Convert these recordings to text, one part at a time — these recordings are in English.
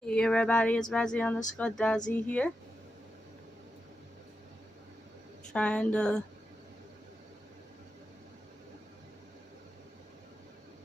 Hey everybody, it's Razzie_Dazzy here. Trying to.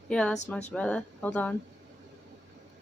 Yeah, that's much better. Hold on.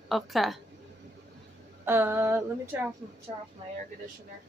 Okay. Let me turn off my air conditioner.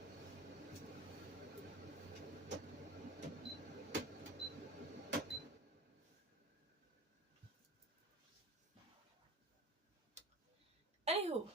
Anywho,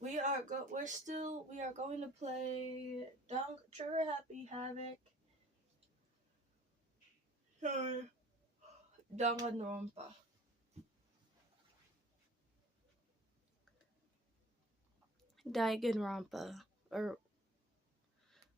we are going to play Trigger Happy Havoc. Danganronpa. Danganronpa. Or,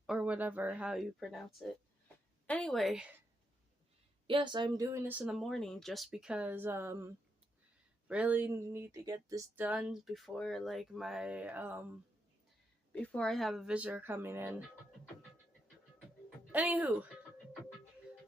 or whatever, how you pronounce it. Anyway, yes, I'm doing this in the morning just because, really need to get this done before before I have a visitor coming in. Anywho,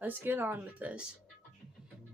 let's get on with this.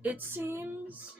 It seems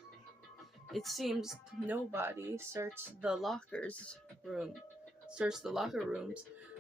nobody searched the locker rooms.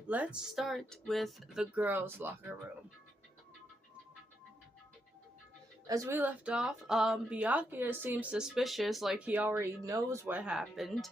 Let's start with the girls' locker room. As we left off, Byakuya seems suspicious, like he already knows what happened,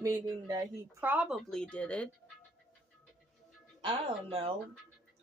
meaning that he probably did it. I don't know.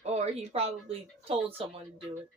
Or he probably told someone to do it.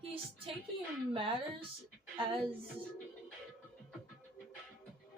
He's taking matters as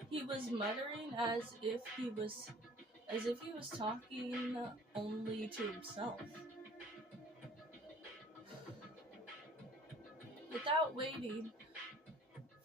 he was muttering as if he was talking only to himself. Without waiting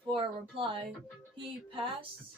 for a reply, he pressed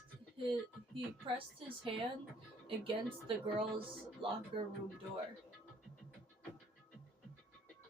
his hand against the girls' locker room door.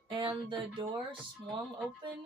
And the door swung open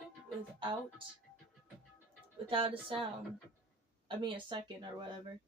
without a sound. A second or whatever.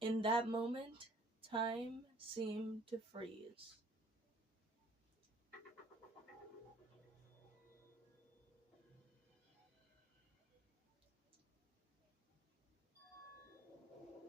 In that moment, time seemed to freeze.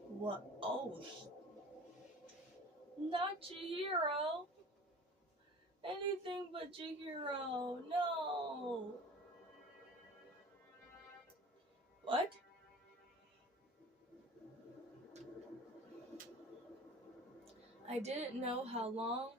What? Oh, not Chihiro! Anything but Chihiro! No! What? I didn't know how long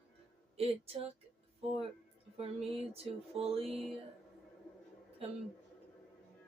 it took for me to fully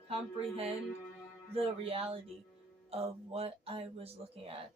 comprehend the reality of what I was looking at.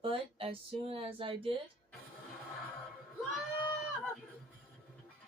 But as soon as I did,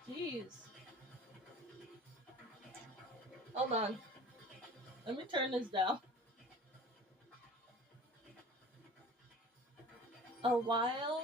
jeez. Hold on. Let me turn this down. A wild,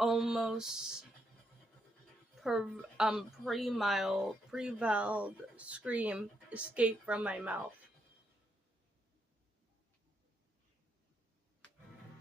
almost prevaled scream escaped from my mouth.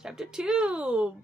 Chapter 2: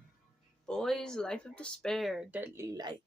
Boy's Life of Despair, Deadly Life.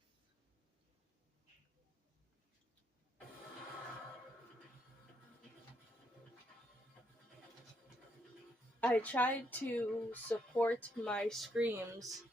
I tried to support my screams.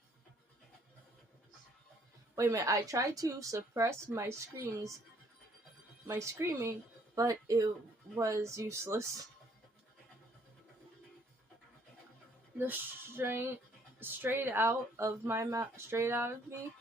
Wait a minute, I tried to suppress my screaming, but it was useless. The straight out of me,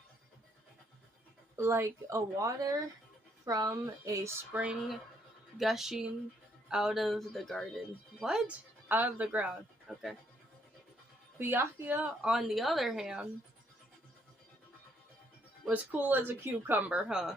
like a water from a spring gushing out of the garden. What? Out of the ground. Okay. Byakuya, on the other hand, was cool as a cucumber, huh?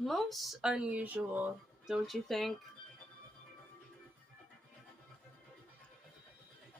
Most unusual, don't you think?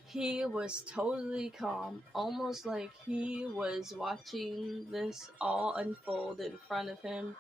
He was totally calm, almost like he was watching this all unfold in front of him,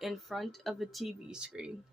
in front of a TV screen.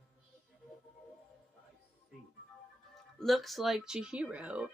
looks like Chihiro's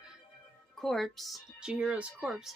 corpse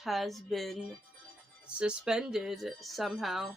has been suspended somehow.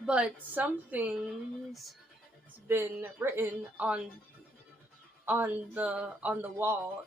But something's been written on the wall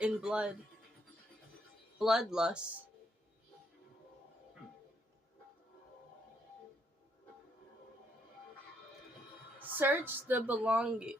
in bloodlust. Search the belonging.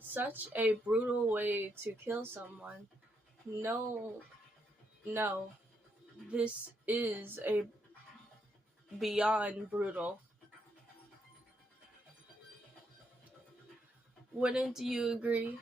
Such a brutal way to kill someone. No, no, this is a beyond brutal. Wouldn't you agree?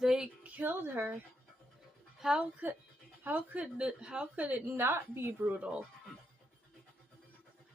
They killed her. How could how could it not be brutal?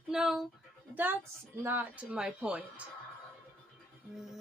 No, that's not my point.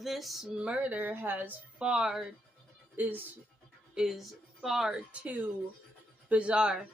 This murder is far too bizarre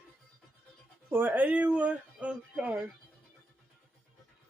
for anyone. Oh, sorry.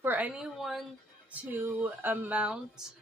For anyone to amount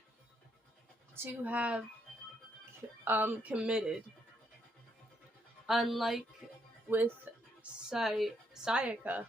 to have committed. Unlike with Sayaka,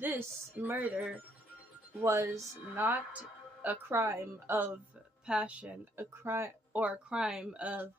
this murder was not a crime of passion, a crime of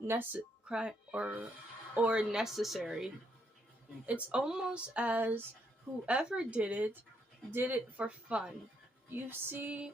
necessary. It's almost as whoever did it for fun. You see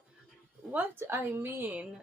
what I mean?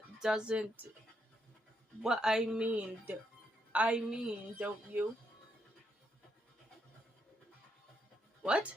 What I mean? Don't you? What?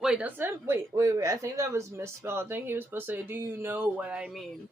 Wait, does that? Wait. I think that was misspelled. I think he was supposed to say, "Do you know what I mean?"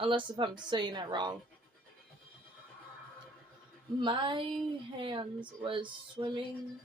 Unless if I'm saying that wrong. My hands was swimming.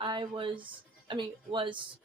I was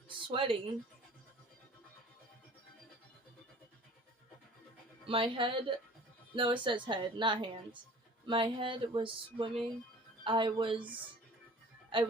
sweating. My head. No, it says head, not hands. My head was swimming. I was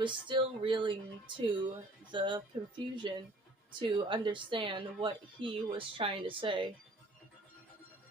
still reeling to the confusion to understand what he was trying to say.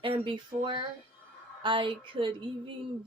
And before I could even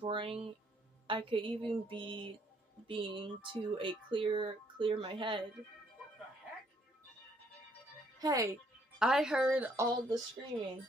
be being to a clear my head. Hey, I heard all the screaming.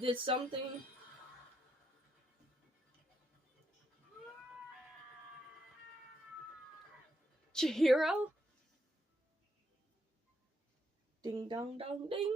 Did something? Chihiro? Ding dong dong ding.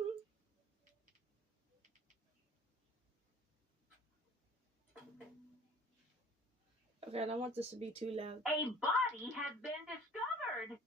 Okay, I don't want this to be too loud. A body has been discovered.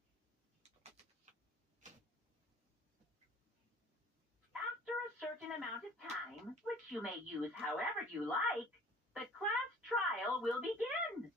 After a certain amount of time, which you may use however you like, the class trial will begin.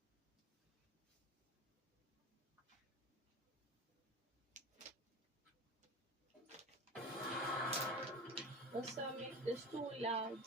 Let's not make this too loud.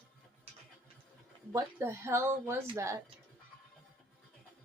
What the hell was that?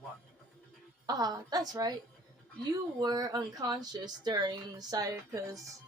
What? That's right. You were unconscious during Sayaka's,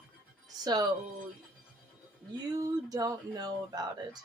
so you don't know about it.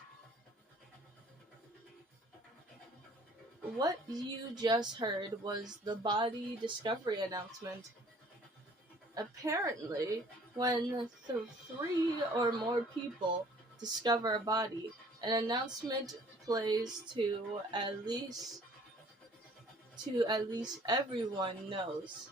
What you just heard was the body discovery announcement. Apparently, when three or more people discover a body, an announcement plays to at least everyone knows.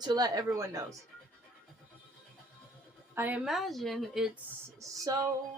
To let everyone knows. I imagine it's so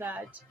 that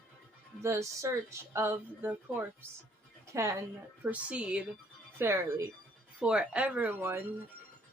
the search of the corpse can proceed fairly for everyone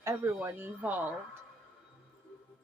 involved.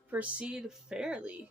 Proceed fairly.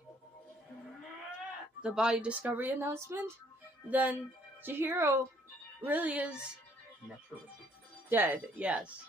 The body discovery announcement? Then Chihiro really is Naturally. dead, yes.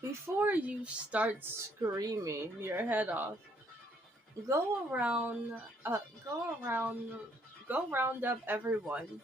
Before you start screaming your head off, go around, go round up everyone.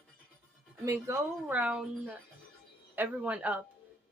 Go round everyone up.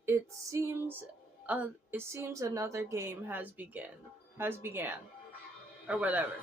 It seems, another game has began, or whatever.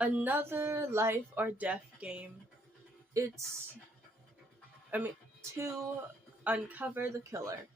Another life or death game. It's, to uncover the killer.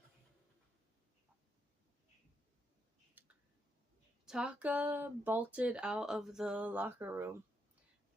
Taka bolted out of the locker room.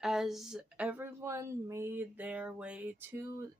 As everyone made their way to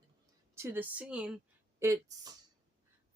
the scene, it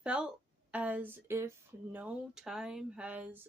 felt as if no time has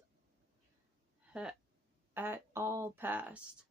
at all passed.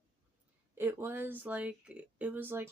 It was like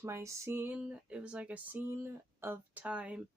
my scene. It was like a scene of time.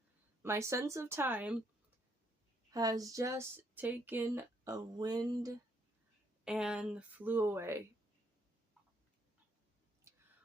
My sense of time has just taken a wind and flew away.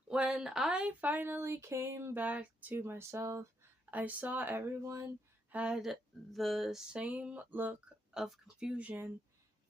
When I finally came back to myself, I saw everyone had the same look of confusion,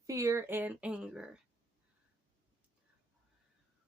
fear, and anger.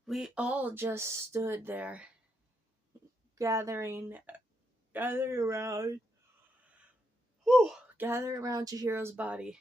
We all just stood there, gathering around Chihiro's body.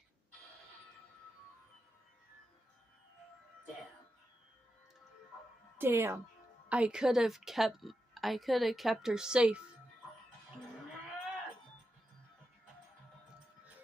Damn. I could have kept her safe.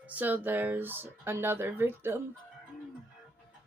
So there's another victim,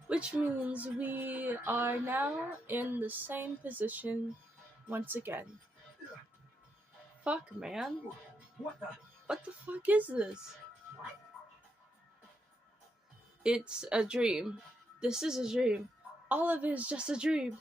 which means we are now in the same position once again. Fuck, man. What the? What the fuck is this? It's a dream. This is a dream. All of it is just a dream.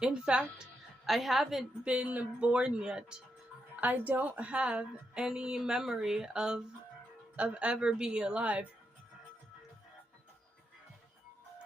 In fact, I haven't been born yet. I don't have any memory of ever being alive.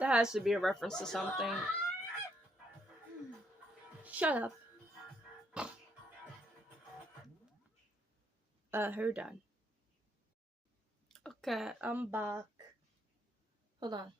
That has to be a reference to something. Shut up. We're done. Okay, I'm back. Hold on.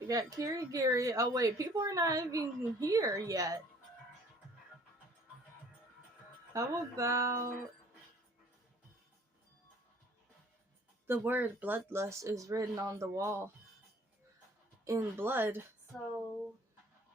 We got Kirigiri. Oh wait, people are not even here yet. How about the word bloodlust is written on the wall in blood? So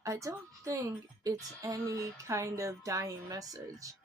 I don't think it's any kind of dying message.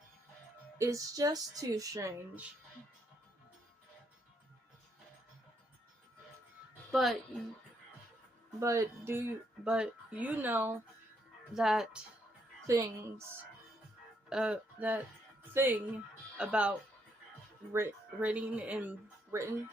It's just too strange. But you know that that thing about written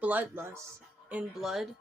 bloodlust in blood.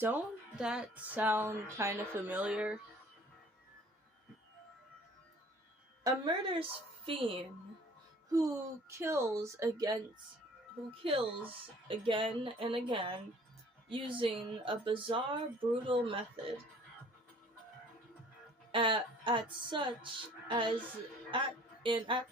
Don't that sound kind of familiar? A murderous fiend who kills again and again using a bizarre, brutal method. At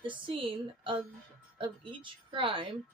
the scene of each crime,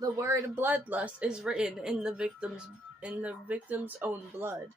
the word bloodlust is written in the victim's own blood.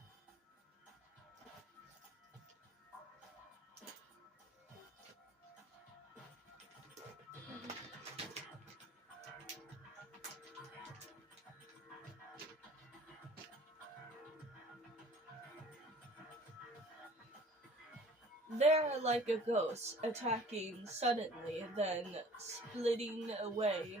They're like a ghost, attacking suddenly, then splitting away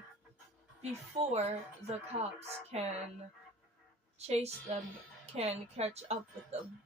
before the cops can catch up with them.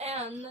And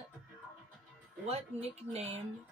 what nickname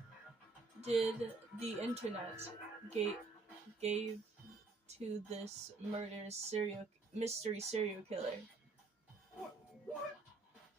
did the internet gave to this mystery serial killer?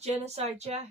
Genocide Jack.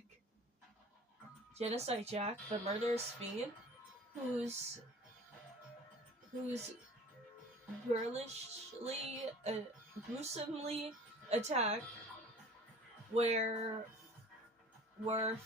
Genocide Jack, the murderous fiend, whose gruesomely attack were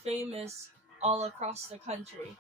famous all across the country.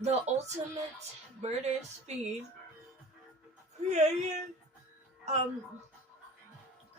the ultimate murder speed created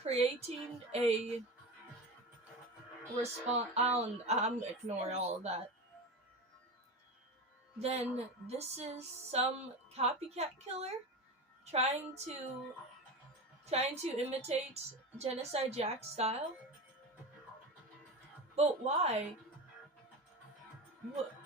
creating a response. I'm ignoring all of that. Then this is some copycat killer trying to imitate Genocide Jack's style. But why?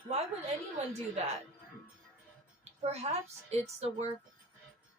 Why would anyone do that? Perhaps it's the work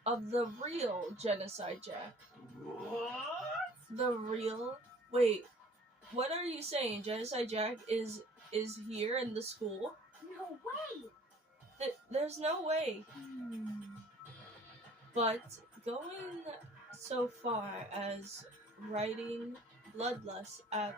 of the real Genocide Jack. What? The real? Wait, what are you saying? Genocide Jack is here in the school? No way! There's no way. But going so far as writing bloodlust at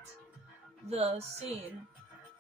the scene,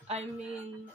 I mean,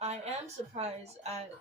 I am surprised at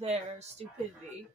their stupidity.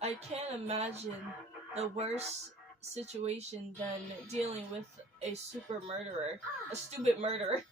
I can't imagine the worst situation than dealing with a super murderer, a stupid murderer.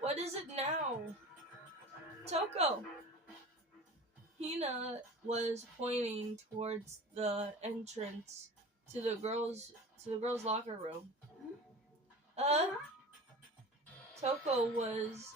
What is it now? Toko! Hina was pointing towards the entrance to the girls' locker room. Toko was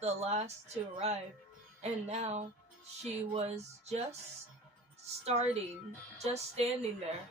the last to arrive, and now she was just standing there.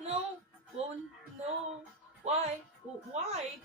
No, well, no, why? Why?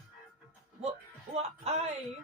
What? Why?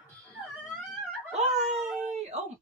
Why? Oh.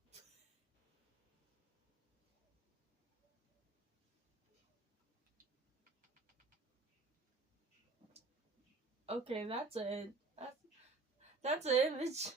Okay, that's an image.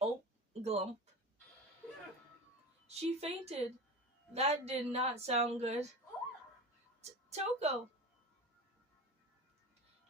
Oh, glump. She fainted. That did not sound good. Toko.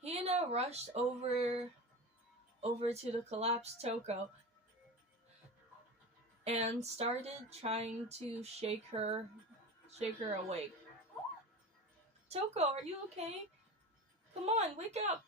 Hina rushed over to the collapsed Toko and started trying to shake her awake. Toko, are you okay? Come on, wake up.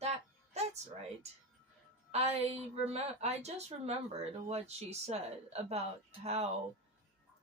That's right. I just remembered what she said about how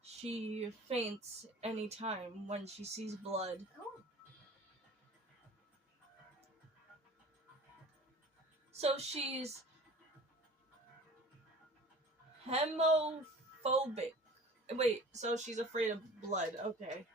she faints anytime when she sees blood. So she's hemophobic. Wait, so she's afraid of blood. Okay.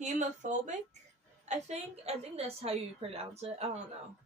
Hemophobic? I think that's how you pronounce it. I don't know.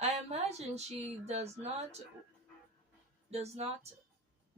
I imagine she does not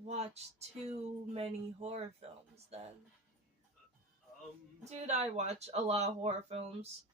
watch too many horror films then. Dude, I watch a lot of horror films.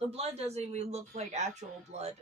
The blood doesn't even look like actual blood.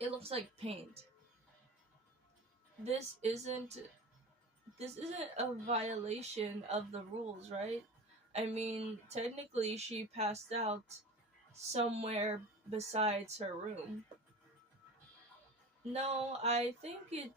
It looks like paint. This isn't a violation of the rules, right? I mean, technically she passed out somewhere besides her room. No, I think it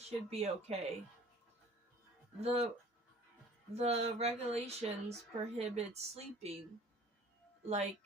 should be okay. The regulations prohibit sleeping, like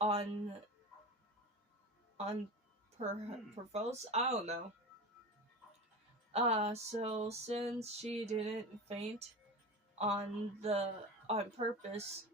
on purpose. I don't know. So since she didn't faint on purpose,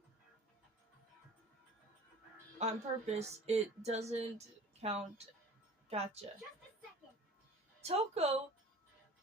it doesn't count. Gotcha. Just a second. Toko,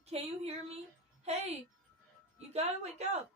can you hear me? Hey, you gotta wake up.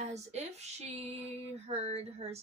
As if she heard her.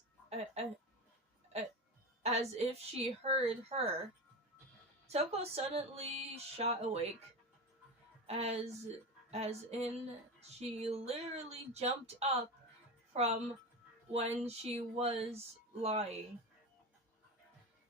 As if she heard her. Toko suddenly shot awake, as in she literally jumped up from when she was lying.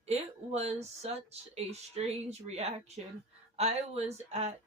It was such a strange reaction. I was at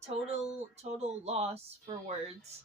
total loss for words.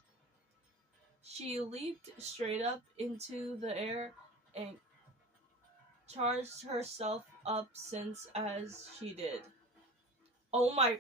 She leaped straight up into the air charged herself up since as she did. Oh my.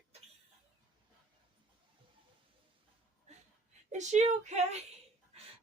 Is she okay?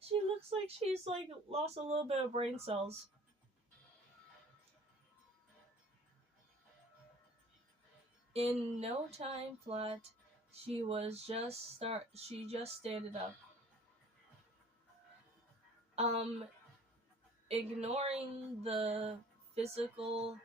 She looks like she's like lost a little bit of brain cells. In no time flat, she just standed up. Ignoring the physical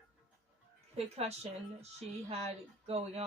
concussion she had going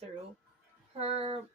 through, her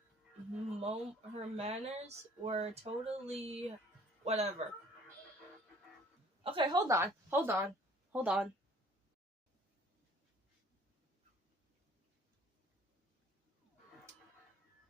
manners were totally whatever. Okay, hold on.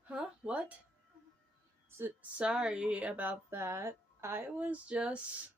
Huh? What? Sorry about that. I was just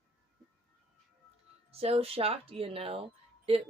so shocked, you know. It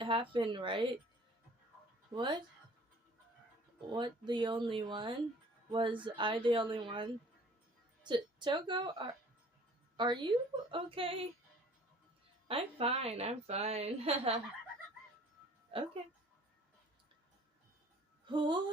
happened, right? What? What, the only one? Was I the only one? Togo, are you okay? I'm fine. Okay. Who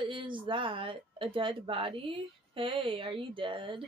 is that? A dead body? Hey, are you dead?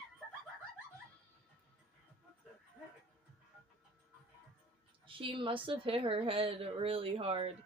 She must have hit her head really hard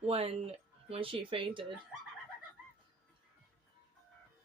when she fainted.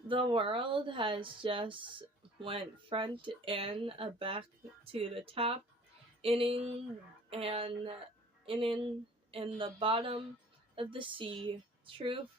The world has just went front and back to the top, inning and in the bottom of the sea. Truth,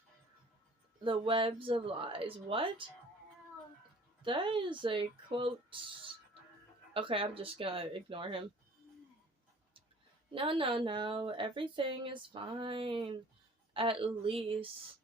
the webs of lies. What? That is a quote. Okay, I'm just gonna ignore him. No. Everything is fine. At least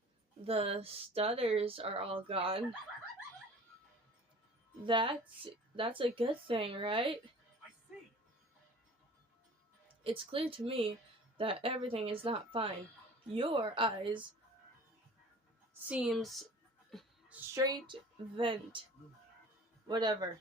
the stutters are all gone. That's a good thing, right? I see. It's clear to me that everything is not fine. Your eyes seems straight vent. Whatever.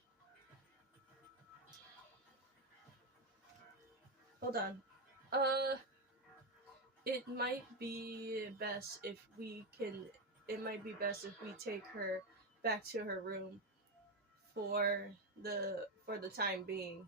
Hold on. It might be best if we take her back to her room for the time being.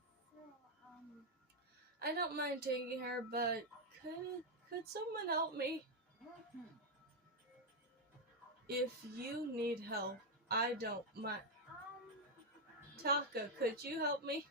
I don't mind taking her, but could someone help me? If you need help, I don't mind. Taka, could you help me?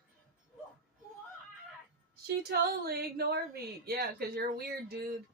She totally ignored me. Yeah, because you're a weird dude.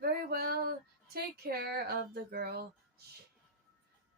Very well, take care of the girl,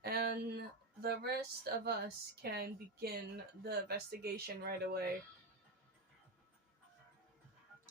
and the rest of us can begin the investigation right away.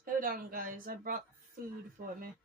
Hold on, guys. I brought food for me.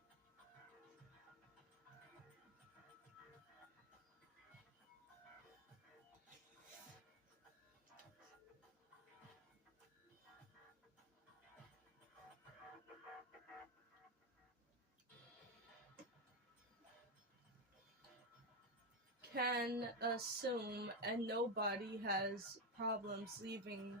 Can assume and nobody has problems leaving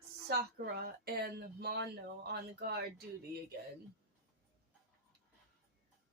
Sakura and Mono on guard duty again.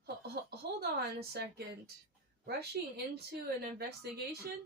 Hold on a second. Rushing into an investigation?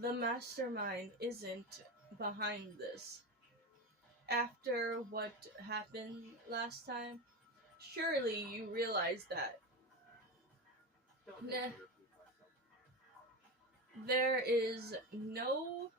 The mastermind isn't behind this. After what happened last time, surely you realize that. Don't Nah. make me repeat myself.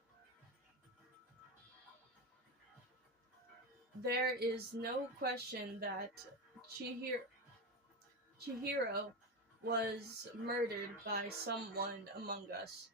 There is no question that Chihiro was murdered by someone among us.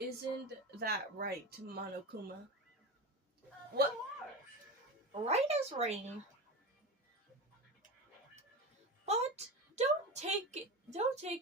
Isn't that right, Monokuma? What? Right as rain. But don't take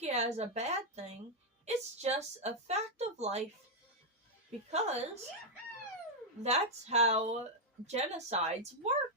it as a bad thing. It's just a fact of life. Because that's how genocides work.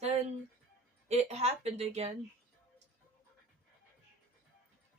Then it happened again.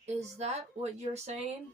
Is that what you're saying?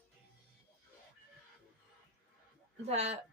That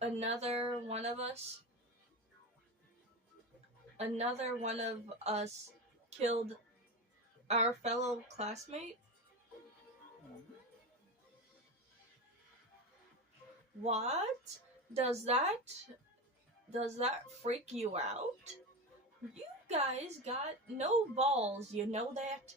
another one of us killed our fellow classmate? What? Does that freak you out? You guys got no balls, you know that?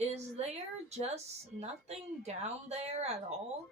Is there just nothing down there at all?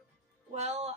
Well,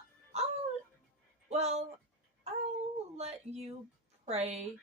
I'll let you pay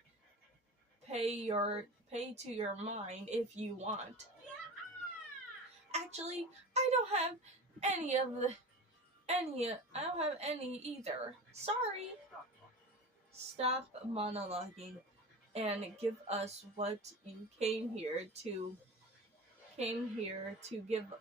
to your mind if you want. Actually, I don't have I don't have any either. Sorry. Stop monologuing and give us what you came here to give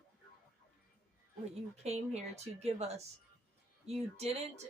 us. You didn't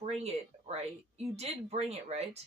bring it, right? You did bring it, right?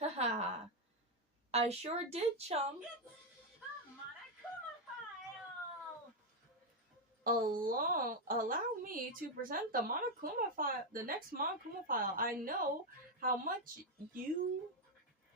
Haha. I sure did, chum. Allow me to present the Monokuma file, the next Monokuma file. I know how much you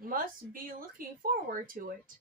must be looking forward to it.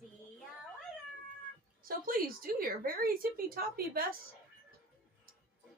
See ya later. So please do your very tippy-toppy best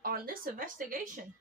on this investigation.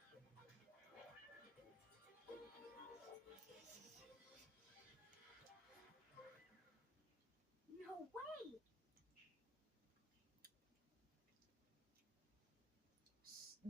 No way.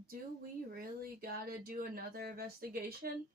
Do we really gotta do another investigation?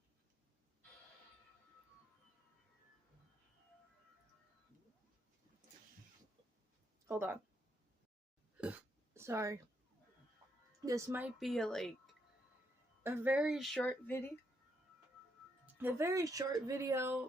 Hold on. Sorry. This might be a very short video.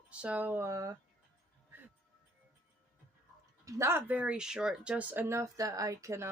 So not very short, just enough that I can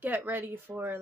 get ready for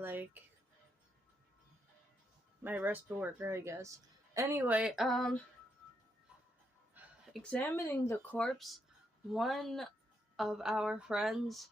my rest worker, I guess. Anyway, examining the corpse, one of our friends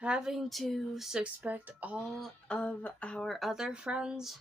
having to suspect all of our other friends.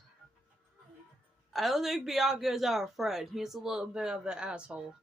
I don't think Bianca is our friend. He's a little bit of an asshole.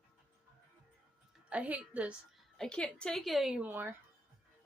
I hate this. I can't take it anymore.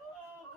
Oh,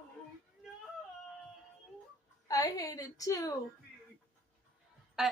no! I hate it too. I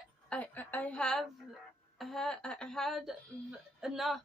had enough.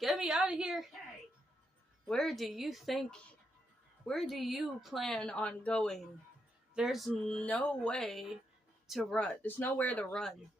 Get me out of here. Hey! Where do you plan on going? There's no way to run. There's nowhere to run.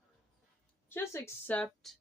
Just accept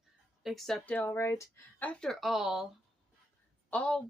it, alright? After all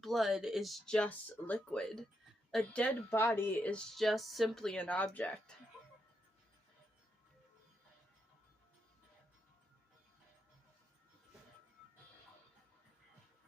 blood is just liquid. A dead body is just simply an object.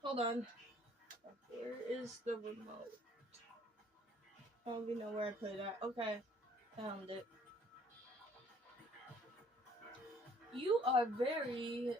Hold on. Where is the remote? I don't even know where I put it at. Okay. Found it. You are very...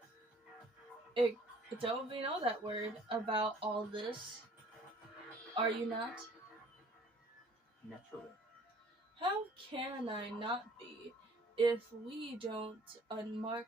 I don't even know that word about all this. Are you not? Naturally. How can I not be? If we don't unmark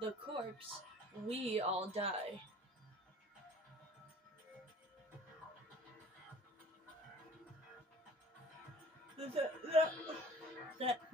the corpse, we all die.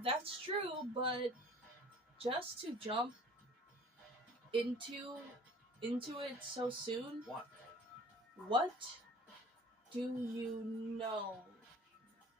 That's true, but just to jump into it so soon? What do you know?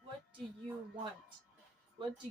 What do you want? What? Do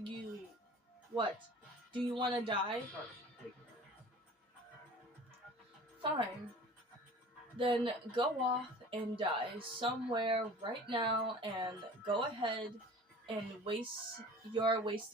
you want to die? Fine. Then go off and die somewhere right now and go ahead and waste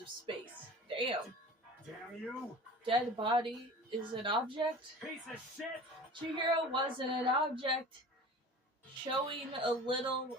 of space. Damn. Damn you! Dead body is an object? Piece of shit! Chihiro wasn't an object. Show a little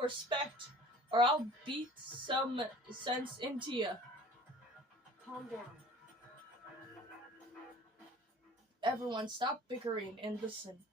respect or I'll beat some sense into you. Calm down. Everyone stop bickering and listen.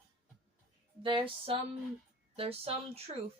There's some truth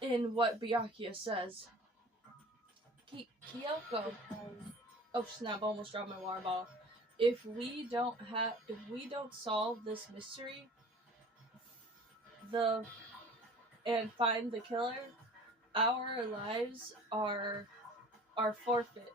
in what Byakuya says. Kyoko. Oh snap, almost dropped my water bottle. If we don't solve this mystery and find the killer, our lives are forfeit.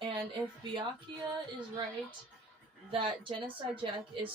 And if Byakuya is right, that Genocide Jack is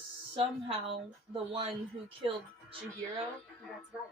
somehow the one who killed Chihiro, That's right.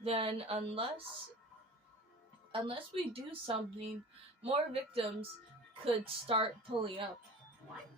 then unless we do something, more victims could start pulling up. What?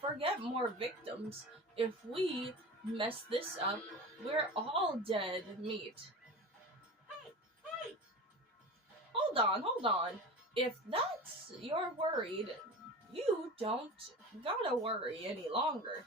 Forget more victims. If we mess this up, we're all dead meat. Hey! Hold on. If that's you're worried, you don't gotta worry any longer.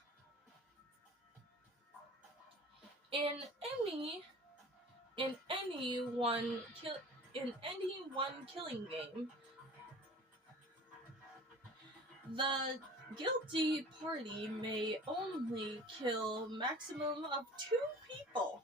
In any one killing game, the guilty party may only kill maximum of 2 people.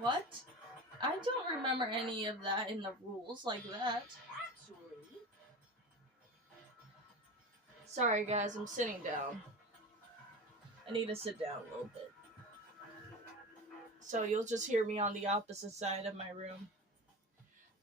What? I don't remember any of that in the rules like that. Actually, Sorry guys, I'm sitting down. I need to sit down a little bit. So you'll just hear me on the opposite side of my room.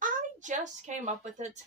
I just came up with it.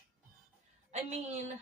I mean,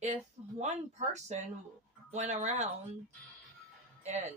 if one person went around and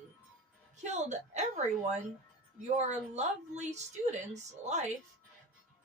killed everyone, your lovely student's life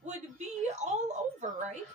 would be all over, right?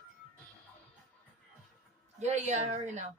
Yeah, I already know.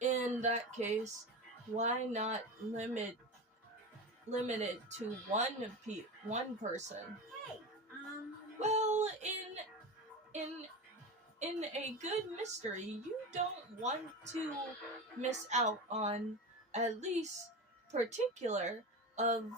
In that case, why not limit it to one person? Hey, Well, in a good mystery, you don't want to miss out on at least particular of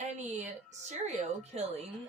any serial killing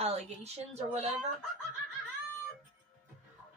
allegations or whatever.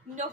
No,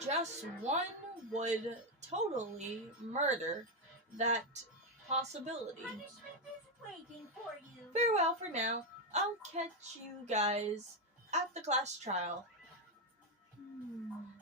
just one would totally murder that possibility. punishment is waiting for you. Farewell for now. I'll catch you guys at the class trial.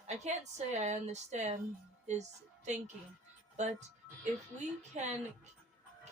I can't say I understand his thinking, but if we can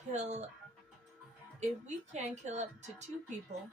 kill up to 2 people,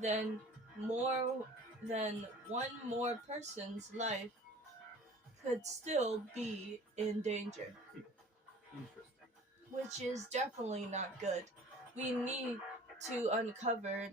then more than one more person's life could still be in danger. Interesting. Which is definitely not good. We need to uncover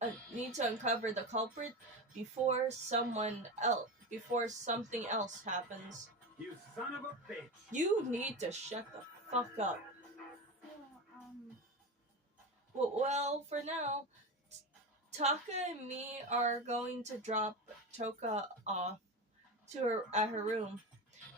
the culprit before something else happens. You son of a bitch. You need to shut the fuck up. Well, for now, Taka and me are going to drop Toka off at her room.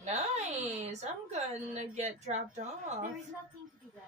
Nice! I'm gonna get dropped off. there is nothing to be done.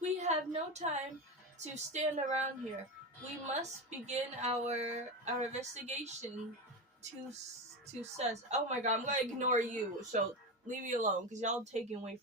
We have no time to stand around here. We must begin our investigation to says. Oh my god, I'm gonna ignore you. So leave me alone, because y'all taking way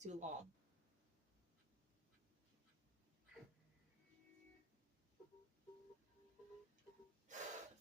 too long.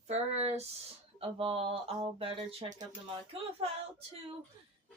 First of all, I'll better check up the Monokuma file to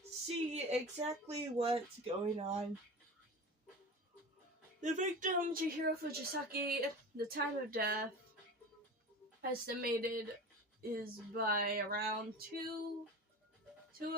see exactly what's going on. The victim, Chihiro Fujisaki, the time of death estimated is by around 2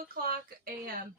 o'clock a.m.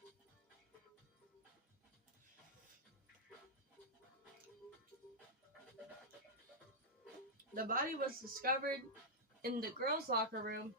The body was discovered in the girls' locker room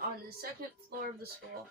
on the 2nd floor of the school.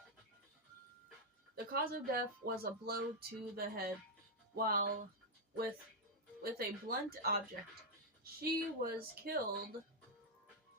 The cause of death was a blow to the head, while with a blunt object. She was killed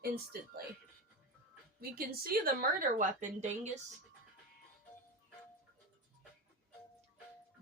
instantly. We can see the murder weapon, dingus.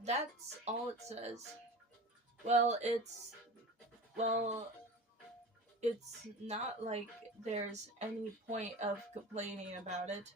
That's all it says. Well, it's not like there's any point of complaining about it.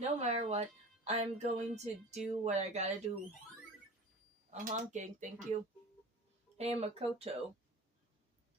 No matter what, I'm going to do what I gotta do. Gang, thank you. Hey, Makoto.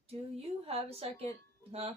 Do you have a second? Huh?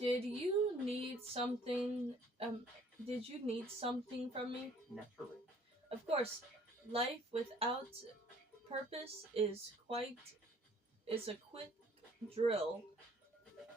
Did you need something from me? Naturally. Of course. Life without purpose is a quick drill.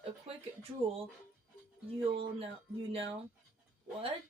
A quick drool. You know. What?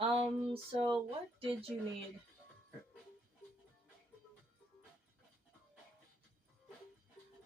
So what did you need?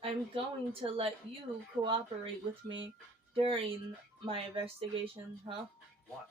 I'm going to let you cooperate with me during my investigation, huh? What?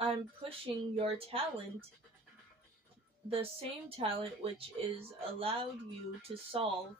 I'm pushing your talent, the same talent which is allowed you to solve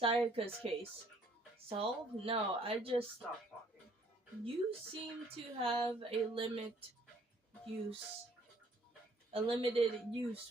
Sayaka's case. Solve? No, I just... Stop talking. You seem to have a limited use,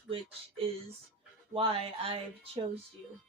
which is why I've chose you.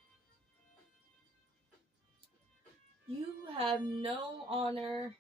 You have no honor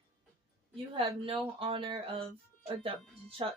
of...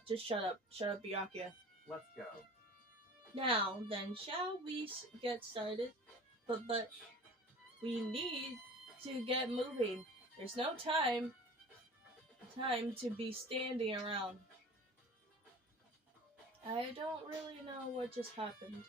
just shut up, Byakuya. Let's go. Now, then, shall we get started? But we need to get moving. There's no time to be standing around. I don't really know what just happened,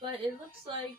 but it looks like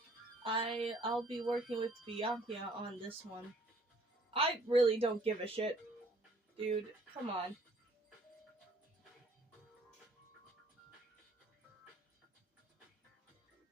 I'll be working with Byakuya on this one. I really don't give a shit. Dude, come on.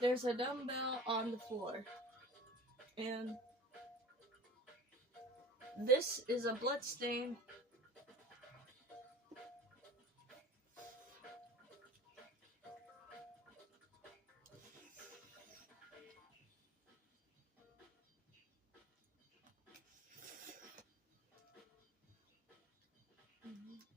There's a dumbbell on the floor. And this is a bloodstain.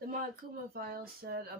The Makuma file said a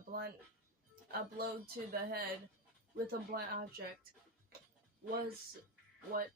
blow to the head with a blunt object was what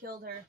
killed her.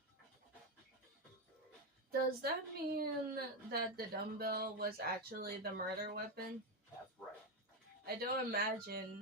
Does that mean that the dumbbell was actually the murder weapon? That's right. I don't imagine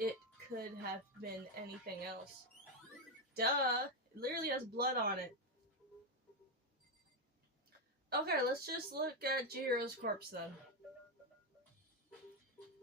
it could have been anything else. Duh! It literally has blood on it. Okay, let's just look at Chihiro's corpse then.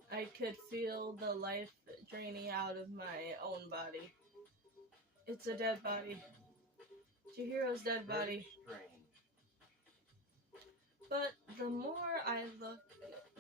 I could feel the life draining out of my own body. It's a dead body. Chihiro's dead body. Very strange. But the more I look,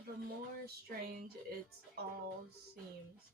the more strange it all seems.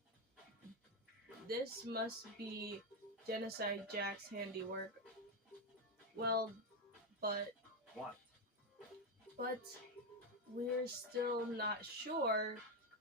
This must be Genocide Jack's handiwork. Well, but What? we're still not sure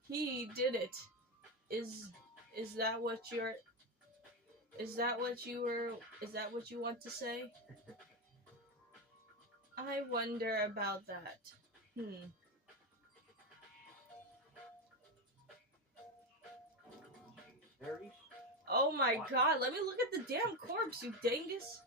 he did it. Is that what you want to say? I wonder about that. Very. Oh my What? god, let me look at the damn corpse, you dingus.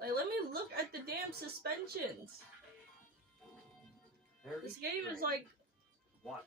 Like, let me look at the damn suspensions. Very This game is strange. like What?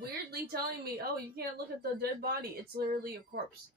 weirdly telling me, oh, you can't look at the dead body. It's literally a corpse.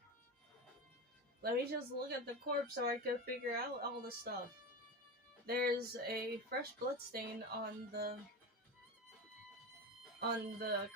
Let me just look at the corpse so I can figure out all the stuff. There's a fresh blood stain on the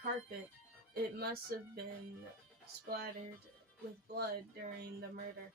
carpet. It must have been splattered with blood during the murder.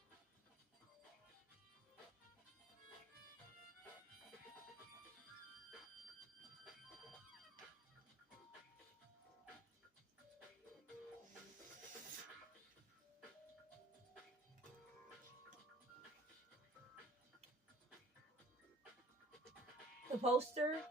The poster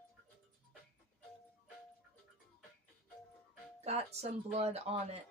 got some blood on it.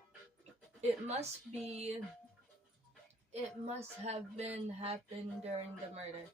It must have been happened during the murder.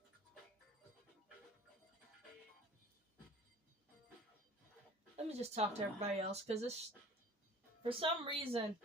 Let me just talk to everybody else, because this, for some reason,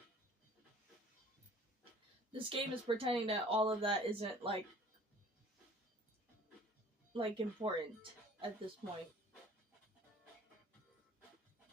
this game is pretending that all of that isn't like important at this point.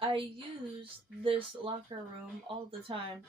I use this locker room all the time.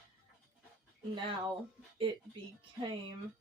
Now it became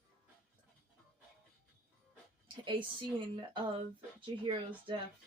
a scene of Chihiro's death.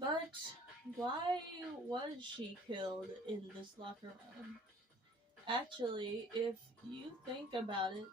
But why was she killed in this locker room? Actually, if you think about it,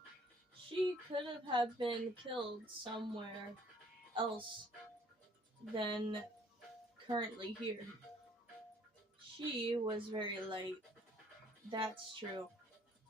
she could have been killed somewhere else than currently here. She was very late. That's true.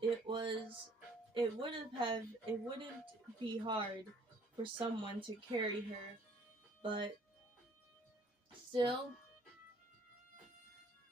It wouldn't be hard for someone to carry her, but still,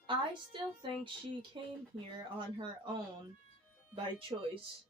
I still think she came here on her own by choice.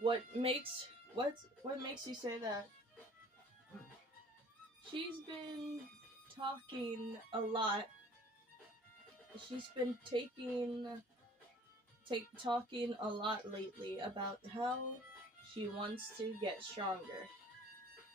What makes you say that? She's been talking a lot. She's been talking a lot lately about how she wants to get stronger.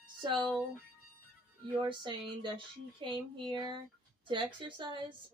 So, you're saying that she came here to exercise?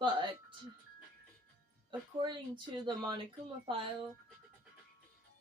But, according to the Monokuma file,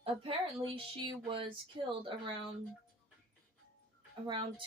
apparently she was killed around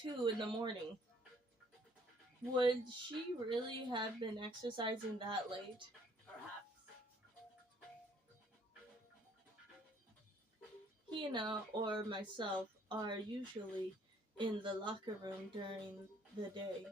2 in the morning. Would she really have been exercising that late? Perhaps. Hina or myself are usually in the locker room during the day,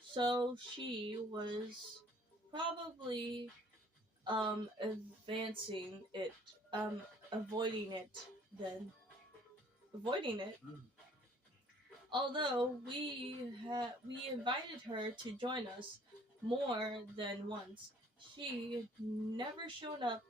so she was probably avoiding it. Although we invited her to join us more than once, she never showed up.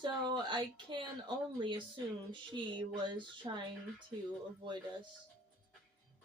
So I can only assume she was trying to avoid us.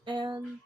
And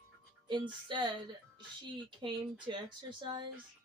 instead, she came to exercise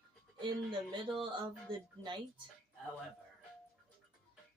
in the middle of the night. However,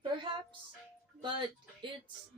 Perhaps, but it's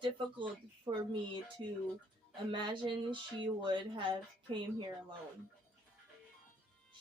difficult for me to imagine she would have came here alone.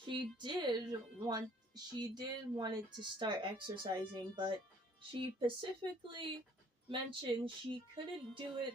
She did wanted to start exercising, but she specifically mentioned she couldn't do it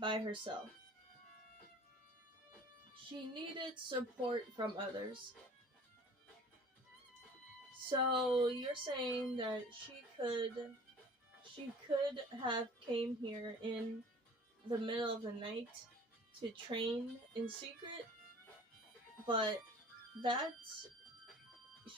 by herself. She needed support from others. So you're saying that she could have came here in the middle of the night to train in secret, but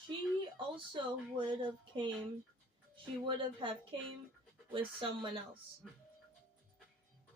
she also would have came with someone else.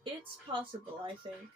It's possible, I think.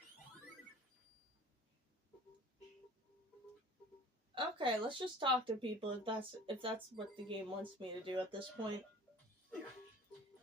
Okay, let's just talk to people if that's what the game wants me to do at this point.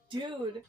Dude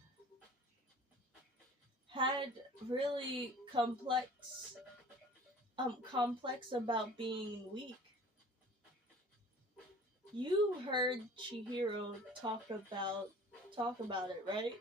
had really complex about being weak. You heard Chihiro talk about it, right?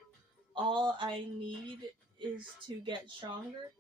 All I need is to get stronger.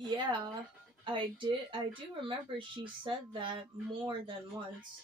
Yeah, I do remember she said that more than once.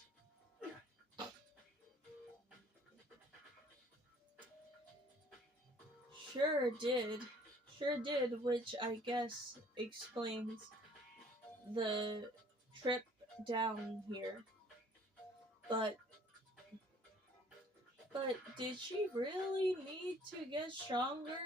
Sure did, which I guess explains the trip down here. But But did she really need to get stronger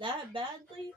that badly?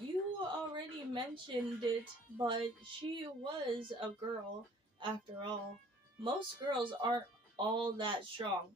You already mentioned it, but she was a girl after all. Most girls aren't all that strong.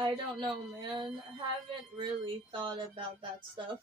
I don't know, man. Haven't really thought about that stuff.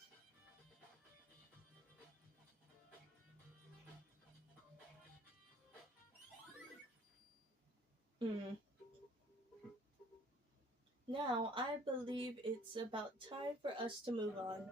Now, I believe it's about time for us to move on.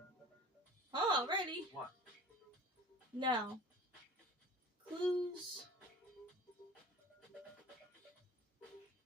Already? What? Now, clues.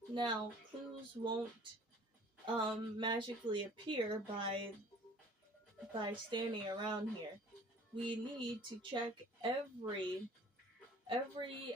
Now, clues won't magically appear by standing around here. We need to check every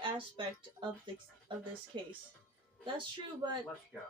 aspect of this case. That's true, but Let's go.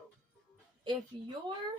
if you're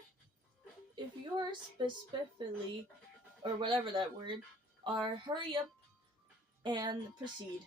specifically, or whatever that word, are hurry up and proceed.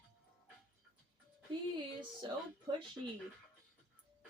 He's so pushy.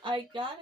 I got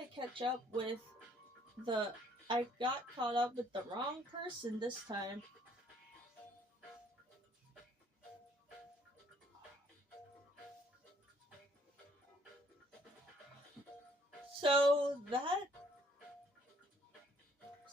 caught up with the wrong person this time.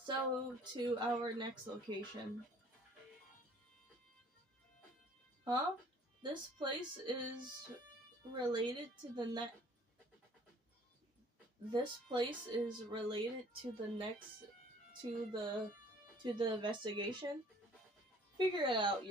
So to our next location. Huh? This place is related to the to the investigation. Figure it out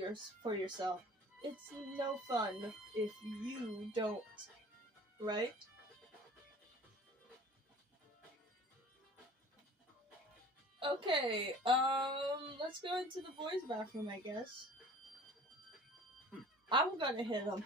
for yourself. It's no fun if you don't, right? Okay, let's go into the boys' bathroom, I guess. I'm gonna hit him.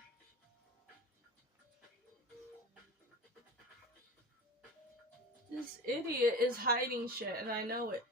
This idiot is hiding shit, and I know it.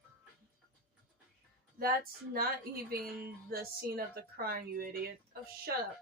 That's not even the scene of the crime, you idiot. Oh, shut up.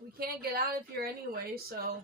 We can't get out of here anyway, so...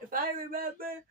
If I remember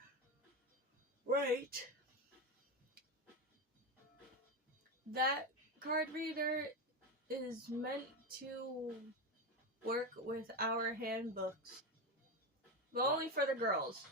right, that card reader is meant to work with our handbooks. But only for the girls.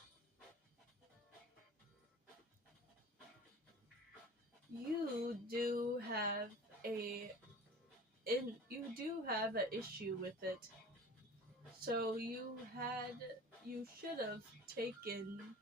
You do have an issue with it. So you should have taken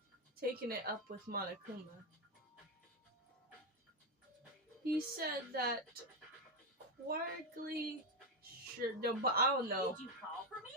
it up with Monokuma. He said that Quarkly should, no, but I don't know. Did you call for me?